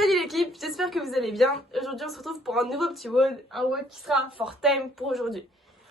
Salut l'équipe, j'espère que vous allez bien. Aujourd'hui on se retrouve pour un nouveau petit WOD, un WOD qui sera for time pour aujourd'hui.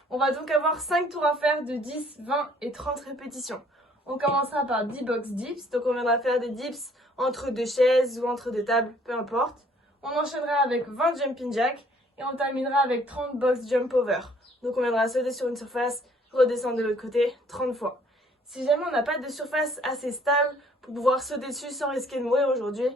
On va donc avoir 5 tours à faire de 10, 20 et 30 répétitions. On commencera par 10 box dips, donc on viendra faire des dips entre deux chaises ou entre deux tables, peu importe. On enchaînera avec 20 jumping jack et on terminera avec 30 box jump over. Donc on viendra sauter sur une surface, redescendre de l'autre côté 30 fois. Si jamais on n'a pas de surface assez stable pour pouvoir sauter dessus sans risquer de mourir aujourd'hui,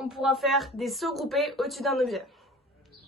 on pourra faire des sauts groupés au-dessus d'un objet.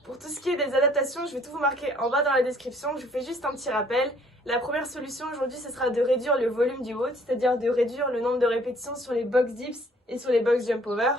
Pour tout ce qui est des adaptations, je vais tout vous marquer en bas dans la description. Je vous fais juste un petit rappel. La première solution aujourd'hui, ce sera de réduire le volume du WOD, c'est-à-dire de réduire le nombre de répétitions sur les box dips et sur les box jump over.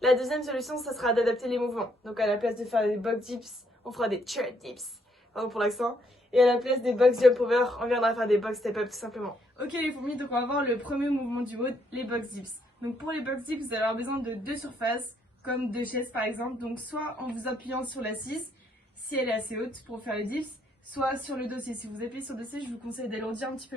La deuxième solution, ce sera d'adapter les mouvements. Donc à la place de faire des box dips, on fera des chair dips. Pardon pour l'accent. Et à la place des box jump over, on viendra faire des box step up tout simplement. Ok les fourmis, donc on va voir le premier mouvement du WOD, les box dips. Donc pour les box dips, vous allez avoir besoin de deux surfaces, comme deux chaises par exemple. Donc soit en vous appuyant sur l'assise, si elle est assez haute pour faire les dips, soit sur le dossier. Si vous appuyez sur le dossier, je vous conseille d'alourdir un petit peu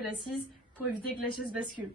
l'assise pour éviter que la chaise bascule.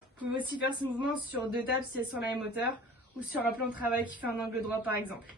Vous pouvez aussi faire ce mouvement sur deux tables si elles sont à la même hauteur, ou sur un plan de travail qui fait un angle droit par exemple.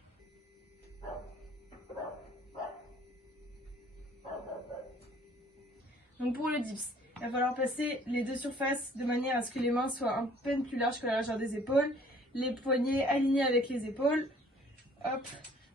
Donc pour le dips, il va falloir passer les deux surfaces de manière à ce que les mains soient un peu plus larges que la largeur des épaules, les poignets alignés avec les épaules. Hop.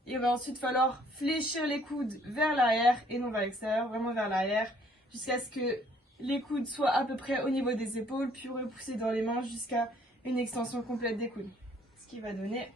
Et il va ensuite falloir fléchir les coudes vers l'arrière et non vers l'extérieur, vraiment vers l'arrière, jusqu'à ce que les coudes soient à peu près au niveau des épaules, puis repousser dans les mains jusqu'à une extension complète des coudes. Ce qui va donner...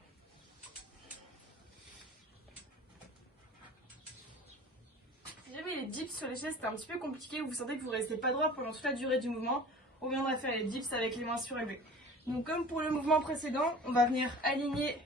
Si jamais les dips sur les chaises c'est un petit peu compliqué ou vous sentez que vous ne restez pas droit pendant toute la durée du mouvement, on viendra faire les dips avec les mains surélevées. Donc comme pour le mouvement précédent, on va venir aligner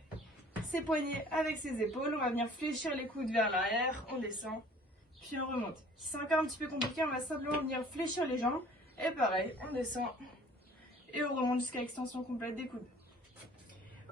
ses poignets avec ses épaules, on va venir fléchir les coudes vers l'arrière, on descend, puis on remonte. Si c'est encore un petit peu compliqué, on va simplement venir fléchir les jambes, et pareil, on descend, et on remonte jusqu'à l'extension complète des coudes.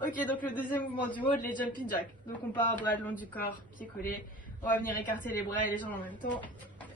Ok, donc le deuxième mouvement du WOD, les jumping jacks. Donc on part à bras le long du corps, pieds collés, on va venir écarter les bras et les jambes en même temps,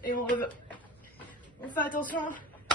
et on revient. On fait attention,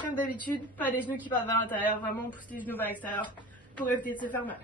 comme d'habitude, pas les genoux qui partent vers l'intérieur, vraiment on pousse les genoux vers l'extérieur pour éviter de se faire mal.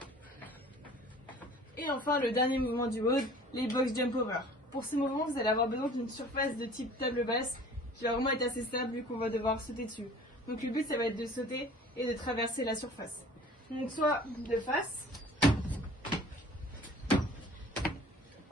Et enfin, le dernier mouvement du WOD, les box jump over. Pour ce mouvement, vous allez avoir besoin d'une surface de type table basse qui va vraiment être assez stable vu qu'on va devoir sauter dessus. Donc le but, ça va être de sauter et de traverser la surface. Donc soit de face,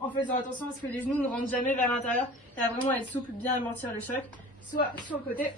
en faisant attention à ce que les genoux ne rentrent jamais vers l'intérieur et à vraiment être souple, bien amortir le choc, soit sur le côté.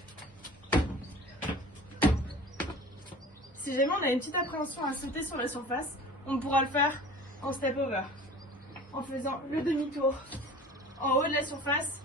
Si jamais on a une petite appréhension à sauter sur la surface, on pourra le faire en step over, en faisant le demi-tour en haut de la surface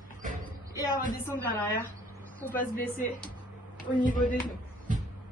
et à redescendre vers l'arrière pour ne pas se blesser au niveau des genoux.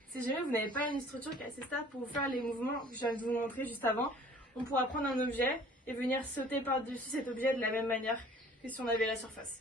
Si jamais vous n'avez pas une structure qui est assez stable pour vous faire les mouvements que je viens de vous montrer juste avant, on pourra prendre un objet et venir sauter par-dessus cet objet de la même manière que si on avait la surface.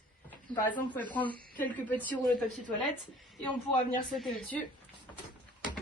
Par exemple, vous pouvez prendre quelques petits rouleaux de papier toilette et on pourra venir sauter dessus.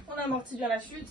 On amortit bien la chute.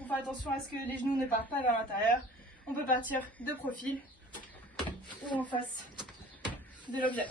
On fait attention à ce que les genoux ne partent pas vers l'intérieur. On peut partir de profil ou en face de l'objet.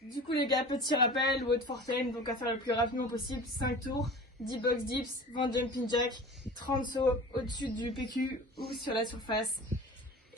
Du coup les gars, petit rappel, WOD for time, donc à faire le plus rapidement possible, 5 tours, 10 box dips, 20 jumping jack, 30 sauts au-dessus du PQ ou sur la surface.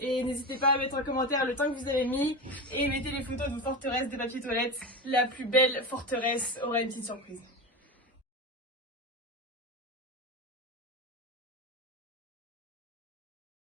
Et n'hésitez pas à mettre en commentaire le temps que vous avez mis et mettez les photos de vos forteresses de papier toilette. La plus belle forteresse aura une petite surprise.